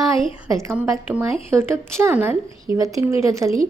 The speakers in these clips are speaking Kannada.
Hi welcome back to my YouTube channel. ಇವತ್ತಿನ ವಿಡಿಯೋದಲ್ಲಿ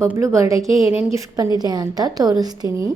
ಬಬ್ಲು ಬರ್ಡೇಗೆ ಏನೇನು ಗಿಫ್ಟ್ ಬಂದಿದೆ ಅಂತ ತೋರಿಸ್ತೀನಿ.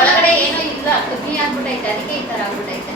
ಒಳಗಡೆ ಏನೋ ಇಲ್ಲ, ಕಮ್ಮಿ ಆಗ್ಬಿಟ್ಟೈತೆ, ಅದಕ್ಕೆ ಈ ತರ ಆಗ್ಬಿಟ್ಟೈತೆ.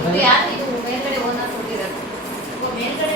ಇದು ಯಾರು ಇದು ಮೇಲ್ಗಡೆ ಓನರ್ ಕೊಟ್ಟಿರೋದು? ಮೇಲ್ಗಡೆ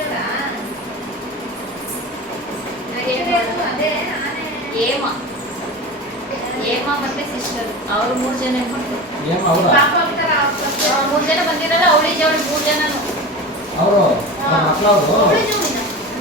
ಏಮಾ ಮತ್ತೆ ಸಿಸ್ಟರ್, ಅವ್ರು 3 ಜನ ಮಕ್ಕಳು. 3 ಜನ ಬಂದಿರಲ್ಲ, ಅವಳಿ ಜವಳಿ 3 ಜನನು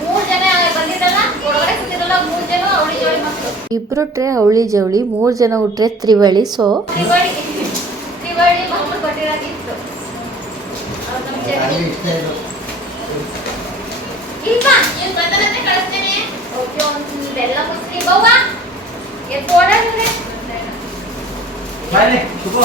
3 ಜನ ಬಂದಿರಲ್ಲ, ಒಳಗಡೆ ಕೂತಿರಲ್ಲ 3 ಜನ ಅವಳಿ ಜವಳಿ ಮಕ್ಕಳು. ಇಬ್ರು ಟ್ರೆ ಅವಳಿ ಜವಳಿ, 3 ಜನ ಉಟ್ರೆ ತ್ರಿವಳಿ. ಸೊ ತ್ರಿವಳಿ ಮಕ್ಕಳು ಕೊಟ್ಟಿರೋದಿತ್ತು. ಇಲ್ವಾ ನೀವು ಬಂದನಂತೆ ಕಳಿಸ್ತೇನೆ. ಓಕೆ, ಒಂದು ಬೆಲ್ಲ ಮುಸ್ರಿ ಬವ್ವ ಎತ್ತು ಓಡಾಡಿದ್ರೆ ಬಾಯ್ಲೆ ಶುಭ.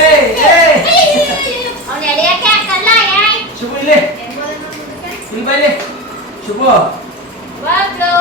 ಏಯ್ ಏಯ್ ಅವನು ಎಳೆಯಕ್ಕೆ ಹಾಕಲ್ಲ. ಯಾಯ್ ಶುಭ ಇಲ್ಲಿ ಇಲ್ಲಿ ಬಾಯ್ಲೆ ಶುಭ. ಬಾಗ್ಲು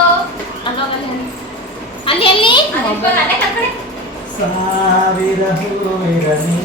ಅನ್ನೋಗಲ್ಲ ಅಲ್ಲಿ ಎಲ್ಲಿ ಅಲ್ಲೇ ಕರ್ಕಡೆ ಸಾವಿರ ಹೂವಿರಲಿ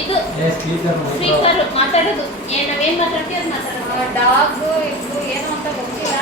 ಇದು ಸ್ಪೀಕರ್ ಮಾತಾಡೋದು. ನಾವೇನ್ ಮಾತಾಡ್ತೀವಿ ಅದು ಮಾತಾಡೋದು. ಡಾಗ್ ಇದು ಏನು ಅಂತ ಗೊತ್ತಿಲ್ಲ,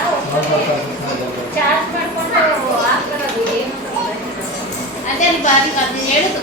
ಚಾರ್ಜ್ ಮಾಡ್ಕೊಂಡು ಹಾಕ್ತಾರದು ಏನು ಅದೇ ಅಲ್ಲಿ ಬಾರಿ ಅದು ಹೇಳುದು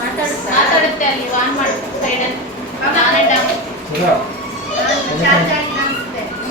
ಮಾತಾಡುತ್ತೆ. ಅಲ್ಲಿ ಆನ್ ಮಾಡು ಸೈಡಲ್ಲಿ ನಾನೇ ಡಾಗ್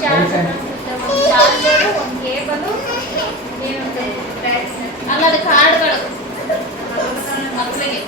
ಚಾರ್ಜರು, ಒಂದು ಕೇಬಲು, ಏನು ಅಲ್ಲ ಅದು ಕಾರ್ಡ್ಗಳು ಮಕ್ಕಳಿಗೆ.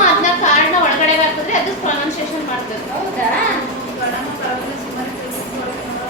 ಅದನ್ನ ಕಾರ್ಡ್ನ ಒಳಗಡೆ ಹಾಕಿದ್ರೆ ಅದು ಪ್ರೊನೌನ್ಸಿಯೇಷನ್ ಮಾಡ್ತದೆ. ಹೌದಾ?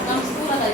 ನಮ್ಮ ಸ್ಕೂಲಲ್ಲಿ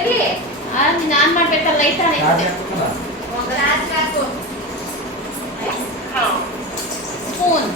ಎಲ್ಲಿ ನಾನ್ ಮಾಡ್ಬೇಕಲ್ಲ ಲೈಟ್ ಸ್ಪೂನ್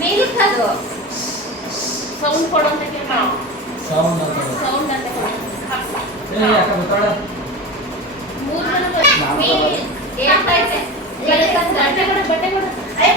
ಮೇಲಕ್ಕೆ ಅದು ಸೌಂಡ್ ಕೊಡು ಅಂತ ಕೇಳ. ಸೌಂಡ್ ಅಂತ ಕೊಡು. 3 ಜನ ಬಟ್ಟೆ ಕೊಡು.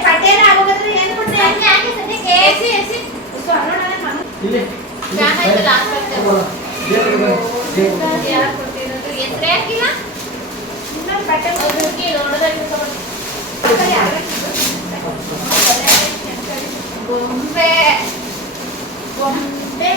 ಪಟ್ಟೇನ ಆಗೋದ್ರೆ ಏನು ಕೊಟ್ಟೆ? ಯಾಕೆ ಸದ್ಯಕ್ಕೆ ಎಸಿ ಎಸಿ ಸ್ವರ್ಣನೇ ಮನೆ ಫ್ಯಾನ್ ಆಯ್ತಲ್ಲ ಯಾರು ಕೊಟ್ಟಿರೋದು? ಎತ್ರೆ ಹಾಕಿಲ್ಲ ಇನ್ನೊಂದು ಬಟ್ಟೆ ಹುಡುಗಿ ನೋಡೋದಾಗಿ ಗೊಂಬೆ ಗೊಂಬೆ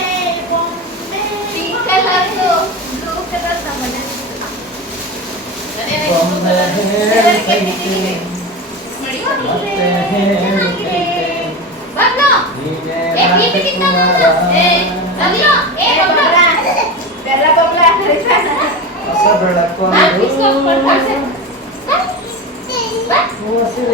ಗೊಂಬೆ ಪಿಂಕ್ ಕಲರ್ ಬ್ಲೂ ಕಲರ್ ಸಂಬಂಧ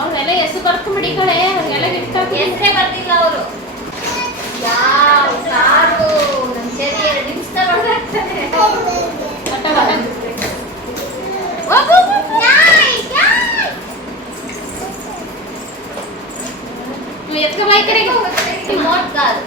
ಅವ್ರೆಲ್ಲ ಹೆಸರು ಬರ್ಕೊಂಬಿಡಿ ಕಡೆ, ಅವ್ರಿಗೆಲ್ಲ ಗಿಫ್ಟ್ ಹೆಸರೇ ಬರ್ತಿಲ್ಲ ಅವರು. ಯಾವ ಕಾರು ನಮ್ಮ ಸೇರಿ 2 ನಿಮಿಷ ಹೊಡೆದಾಗ್ತಾನೆ. ಎತ್ಕೊಂಬ ಈ ಕಡೆಗೆ. ರಿಮೋಟ್ ಕಾರ್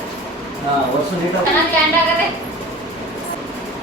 ಚೆನ್ನಾಗಿ ಕ್ಯಾಂಡ್ ಆಗದೆ.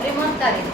ರಿಮೋಟ್ ಕಾರ್ ಇದು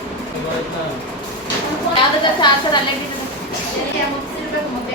ಯಾವ್ದಾದ್ರು ಚಾರ್ಜರ್ ಅಲ್ಲೇ ಮುಗಿಸಿರ್ಬೇಕು. ಮುದ್ದೆ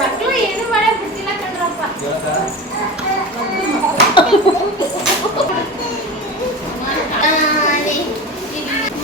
ಮಕ್ಕಳು ಏನು ಮಾಡಕ್ ಬಿಡ್ತಿಲ್ಲ ಕಣ್ರಪ್ಪ.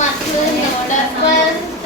ಮಕ್ಕಳು ನೋಡಕ್ ಬಂತ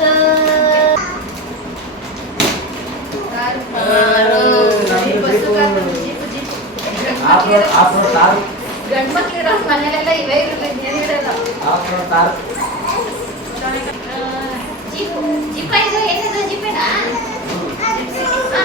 ಗಂಡ್ ಮಕ್ಳಿರೋ ಮನೇಲೆಲ್ಲ ಇವೇ ಇರಲ್ಲ. ಜಿಪ್ಪ ಇದು ಏನಿದು? ಜಿಪ್ಪೇನಾ?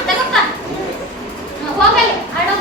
ತಗಪ್ಪ ಹೋಗಲಿ ಆಡೋ.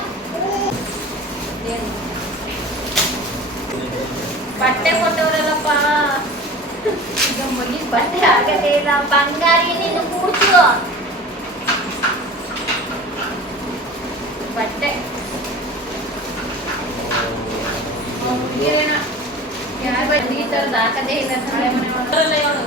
ಬಟ್ಟೆ ಕೊಟ್ಟವ್ರಲ್ಲಪ್ಪ, ಈಗ ಮುಗಿ ಬಟ್ಟೆ ಆಗದೇ ಇಲ್ಲ. ಬಂಗಾರಿ ನೀನು ಕೂಡ್ಸು ಬಟ್ಟೆ. ಹುಡುಗಿರೇನೋ ಯಾರು ಈ ಥರದ್ದು ಹಾಕದೇ ಇಲ್ಲ ಹಳೆ ಮನೆ ಒಳಗಲ್ಲ ಇವಳು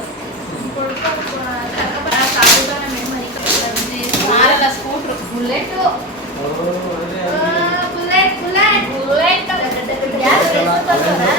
ಮಾರಲ್ಲ scooter bullet bullet bullet bullet ಯಾರು ಹೆಸರು ಬರ್ತಾರಾ?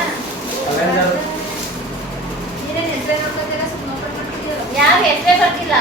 ನೀನೇನು ಹೆಸರೇ ನೋಡ್ಕೊತೀರ ಸುಮ್ಮನೆ ಓಪನ್ ಮಾಡ್ತಿದ್ದೀರ ಯಾರು ಹೆಸರೇ ಬರ್ತಿಲ್ಲ.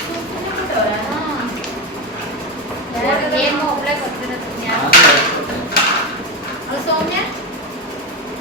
ಸುಮ್ಮನೆ ಬಿಟ್ಟವ್ರ ಏನು ಒಬ್ಬಳೇ ಗೊತ್ತಿರೋದು ಅದು ಸೌಮ್ಯ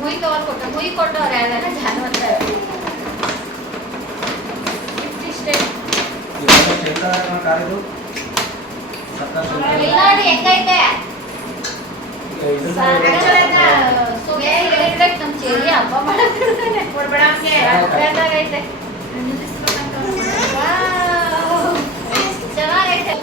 ಮುಯಿ ಕವರ್ ಕೊಟ್ಟು ಮುಯಿ ಕೊಟ್ಟವ್ರೆ ಅದೆಲ್ಲ ಜಾನುವಾರು ಇಷ್ಟೇ ಇಲ್ಲ ನೋಡಿ ಹೆಂಗೈತೆ ನಮ್ಮ ಚೇರಿ ಹಬ್ಬ ಮಾಡಕ್ಬಿಡ್ತಾನೆ ಕೊಡ್ಬೇಡ ಅವ್ನಿಗೆ ಚೆನ್ನಾಗೈತೆ ಚೆನ್ನಾಗೈತೆ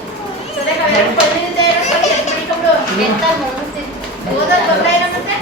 ಎಂತ ಮುಗಿಸ್ತೀನಿ ಓದೋದು ಬರ್ತಾ ಇಲ್ಲ ಮತ್ತೆ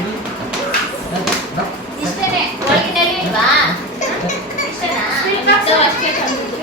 ಇಷ್ಟೇನೆ ಒಳಗಿನಲ್ಲಿ ಇಲ್ವಾ ಇಷ್ಟೇನಾ Sweet box. ಅಷ್ಟೇ ತಂದಿದ್ದು.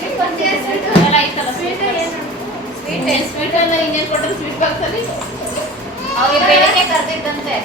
ಎಲ್ಲ ಐತಲ್ಲ ಸ್ವೀಟ್ ಸ್ವೀಟ್ ಎಲ್ಲ ಇನ್ನೇನು ಕೊಟ್ಟರು ಸ್ವೀಟ್ ಬಾಕ್ಸ್ ಅಲ್ಲಿ ಅವ್ರಿಗೆ ಬೆಳಗ್ಗೆ ಕರ್ದಿದ್ದಂತೆ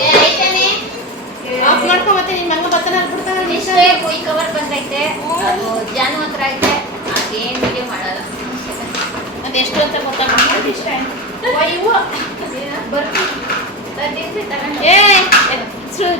ಏ ಐತೇನೆ ಆಫ್ ಮಾಡ್ಕೊ ಮತ್ತೆ ನಿನ್ ಮಗ ಬರ್ತಾನೆ ಅನ್ಬಿಡ್ತಾನೆ ಇಷ್ಟೇ ಕುಯ್ ಕವರ್ ಬಂದೈತೆ ಅದು ಜಾನು ಹತ್ರ ಐತೆ ಅದೇನು ವಿಡಿಯೋ ಮಾಡಲ್ಲ ಅದು ಎಷ್ಟು ಅಂತ ಗೊತ್ತಾಗ ಇಷ್ಟ ಇವು ಬರ್ತೀನಿ ತಗೊಂಡು ಏ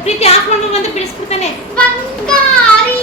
ಪ್ರೀತಿ ಆಫ್ ಮಾಡ್ಕೊಂಡು ಬಂದು ಬಿಡಿಸ್ಬಿಡ್ತಾನೆ ಬಂಗಾರಿ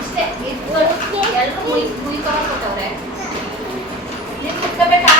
ಇಷ್ಟೇ ಎಲ್ಲರೂ ಮುಯ್ ಕವರ್ ಕೊಟ್ಟವ್ರೆ ನೀನು ಕುತ್ಕೋಬೇಕಾ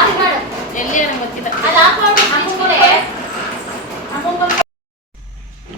ಆಫ್ ಮಾಡು ಎಲ್ಲಿ ನನಗೆ ಗೊತ್ತಿಲ್ಲ ಅದು ಆಫ್ ಮಾಡ್ಬಿಟ್ಟು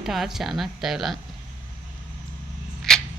ಟಾರ್ಚ್ ಆನ್ ಆಗ್ತಾ ಇಲ್ಲ.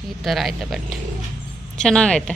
ಈ ಥರ ಆಯ್ತು ಬಟ್ ಚೆನ್ನಾಗೈತೆ.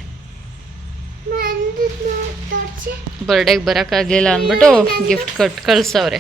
ಬರ್ಡೇಗೆ ಬರೋಕ್ಕಾಗಲಿಲ್ಲ ಅಂದ್ಬಿಟ್ಟು ಗಿಫ್ಟ್ ಕೊಟ್ಟು ಕಳ್ಸವ್ರೆ.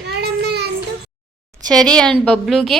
ಚೆರಿ ಆ್ಯಂಡ್ ಬಬ್ಲುಗೆ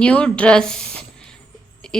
ನ್ಯೂ ಡ್ರೆಸ್.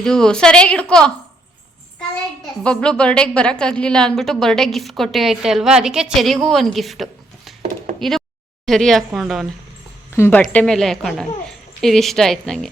ಇದು ಸರಿಯಾಗಿ ಹಿಡ್ಕೋ. ಬಬ್ಲು ಬರ್ಡೇಗೆ ಬರೋಕ್ಕಾಗಲಿಲ್ಲ ಅಂದ್ಬಿಟ್ಟು ಬರ್ಡೇ ಗಿಫ್ಟ್ ಕೊಟ್ಟೆ ಐತೆ ಅಲ್ವಾ, ಅದಕ್ಕೆ ಚೆರಿಗೂ ಒಂದು ಗಿಫ್ಟು. ಇದು ಚೆರಿ ಹಾಕ್ಕೊಂಡವನೆ, ಬಟ್ಟೆ ಮೇಲೆ ಹಾಕ್ಕೊಂಡವನೆ. ಇದು ಇಷ್ಟ ಆಯ್ತು ನನಗೆ.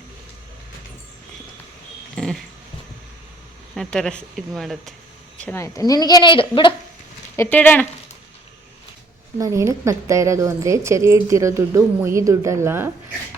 ಆ ಥರ ಇದು ಮಾಡುತ್ತೆ, ಚೆನ್ನಾಗೈತೆ. ನಿನಗೇನೇ ಇದು ಬಿಡು, ಎತ್ತಿಡೋಣ. ನಾನು ಏನಕ್ಕೆ ನಗ್ತಾ ಇರೋದು ಅಂದರೆ, ಚೆರಿ ಹಿಡ್ದಿರೋ ದುಡ್ಡು ಮುಯಿ ದುಡ್ಡಲ್ಲ,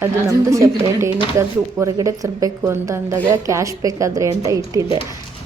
ಅದು ನಮ್ಮದು ಸಪ್ರೇಟ್. ಏನಕ್ಕಾದರೂ ಹೊರಗಡೆ ತರಬೇಕು ಅಂತ ಅಂದಾಗ ಕ್ಯಾಶ್ ಬೇಕಾದರೆ ಅಂತ ಇಟ್ಟಿದ್ದೆ.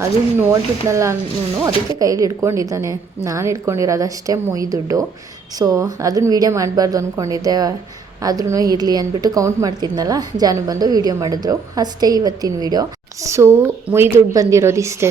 ಅದನ್ನು ನೋಡ್ಬಿಟ್ನಲ್ಲ ಅವನು, ಅದಕ್ಕೆ ಕೈಲಿ ಹಿಡ್ಕೊಂಡಿದ್ದಾನೆ. ನಾನು ಹಿಡ್ಕೊಂಡಿರೋದಷ್ಟೇ ಮುಯಿ ದುಡ್ಡು. ಸೊ ಅದನ್ನು ವೀಡಿಯೋ ಮಾಡಬಾರ್ದು ಅಂದ್ಕೊಂಡಿದ್ದೆ, ಆದ್ರೂ ಇರಲಿ ಅಂದ್ಬಿಟ್ಟು ಕೌಂಟ್ ಮಾಡ್ತಿದ್ನಲ್ಲ, ಜಾನು ಬಂದು ವೀಡಿಯೋ ಮಾಡಿದ್ರು. ಅಷ್ಟೇ ಇವತ್ತಿನ ವೀಡಿಯೋ. ಸೊ ಮುಯಿ ದುಡ್ಡು ಬಂದಿರೋದು ಇಷ್ಟೇ.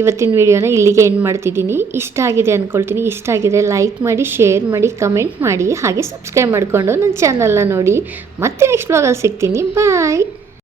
ಇವತ್ತಿನ ವೀಡಿಯೋನ ಇಲ್ಲಿಗೆ ಎಂಡ್ ಮಾಡ್ತಿದ್ದೀನಿ. ಇಷ್ಟ ಆಗಿದೆ ಅಂದ್ಕೊಳ್ತೀನಿ. ಇಷ್ಟ ಆಗಿದೆ ಲೈಕ್ ಮಾಡಿ, ಶೇರ್ ಮಾಡಿ, ಕಮೆಂಟ್ ಮಾಡಿ, ಹಾಗೆ ಸಬ್ಸ್ಕ್ರೈಬ್ ಮಾಡಿಕೊಂಡು ನನ್ನ ಚಾನಲ್ನ ನೋಡಿ. ಮತ್ತೆ ನೆಕ್ಸ್ಟ್ ವ್ಲಾಗಲ್ಲಿ ಸಿಗ್ತೀನಿ. ಬಾಯ್.